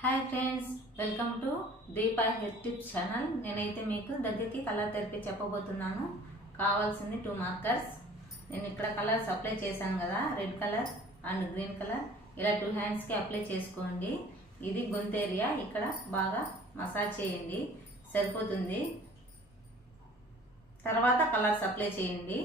Hi friends, welcome to Deepa hair tips channel. నేనైతే మీకు దగ్గరికి కలర్ థెరపీ చెప్పబోతున్నాను. కావాల్సింది 2 మార్కర్స్. నేను ఇక్కడ కలర్స్ అప్లై చేశాను కదా, red colour and green colour. ఇలా 2 హ్యాండ్స్కి అప్లై చేసుకోండి. ఇది గొంతు ఏరియా, ఇక్కడ బాగా మసాజ్ చేయండి, సరిపోతుంది. తర్వాత కలర్స్ అప్లై చేయండి.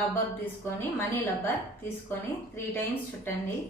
రబ్బర్ తీసుకొని, మనీ రబ్బర్ తీసుకొని 3 టైమ్స్ చుట్టండి.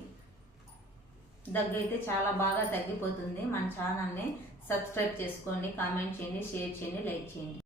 దగ్గు అయితే చాలా బాగా తగ్గిపోతుంది. మన ఛానల్ని సబ్స్క్రైబ్ చేసుకోండి, కామెంట్ చేయండి, షేర్ చేయండి, లైక్ చేయండి.